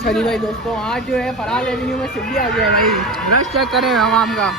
सही भाई दोस्तों, आज जो है फराज एवेन्यू में सिद्धि आ गया भाई। रश चेक करें आवाम का,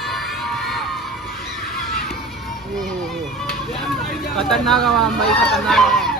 खतरनाक आवाम भाई, खतरनाक आवाम।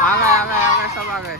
आ गए सब आ गए।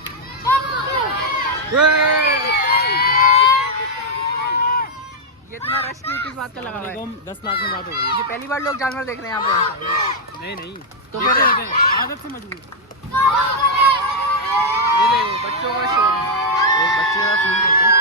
ये इतना रश किस बात का लगा है? 10 लाख में बात हो गई। ये पहली बार लोग जानवर देख रहे हैं यहाँ पे? नहीं तो फिर आदत से मजबूर। ये देखो बच्चों का शो, एक बच्चे का सीन करते हैं,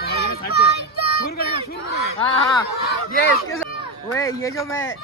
बाहर साइड पे आते हैं, शूर करेगा। हाँ ये इसके साथ वे ये जो मैं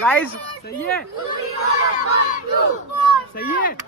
गाइस सही है।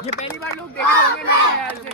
ये पहली बार लोग देख रहे होंगे मेरे ख्याल से।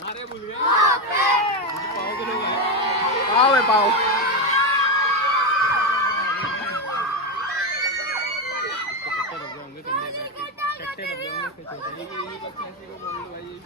नारे भूल गए। पाओ के लोग आए। पाओ है पाओ।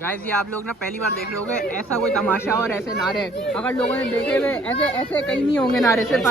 गाइस ये आप लोग ना पहली बार देख रहे होंगे ऐसा कोई तमाशा और ऐसे नारे। अगर लोगों ने देखे हुए ऐसे ऐसे कहीं नहीं होंगे नारे, सिर्फ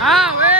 हाँ वे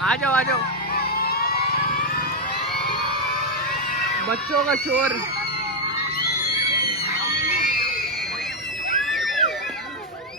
आ जाओ बच्चों का शोर।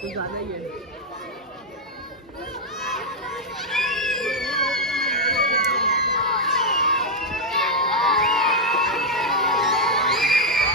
कुछ ज्यादा ही है।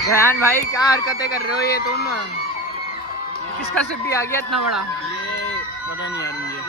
ध्यान भाई, क्या हरकतें कर रहे हो ये तुम? किसका सिद्धि आ गया इतना बड़ा? ये पता नहीं यार मुझे।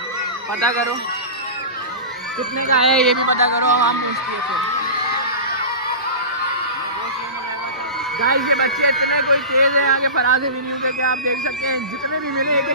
पता करो कितने का है, ये भी पता करो, आवाम पूछती है फिर। गाइस ये बच्चे इतने कोई तेज है यहाँ के फराज एवेन्यू के, क्या आप देख सकते हैं जितने भी मेरे एक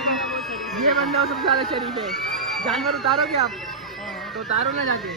ये बंदा सबसे ज्यादा शरीफ है। जानवर उतारोगे आप? तो उतारो ना जाके।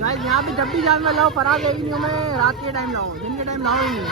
गाइस यहाँ पे जब भी जानवर लाओ फराज एवेन्यू में रात के टाइम लाओ, दिन के टाइम लाओ ही नहीं।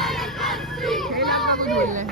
6 लाख का कुछ बोल रहे हैं।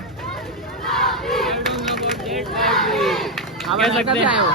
आप ऐसा कैसे आए हो?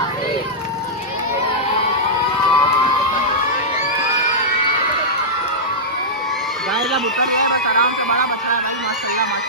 गाइस अब उतर गया, बस आराम से, बड़ा बच्चा है भाई। माशाल्लाह भाई,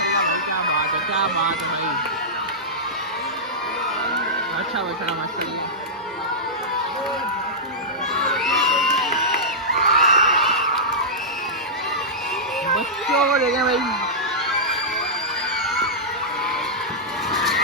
क्या बात है भाई। अच्छा बच्चा माशाल्लाह। बच्चों को देखें भाई।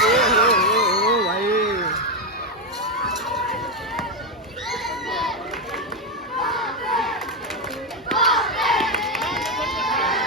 ओ भाई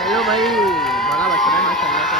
हेलो भाई, बड़ा बच्चा है माशाल्लाह से।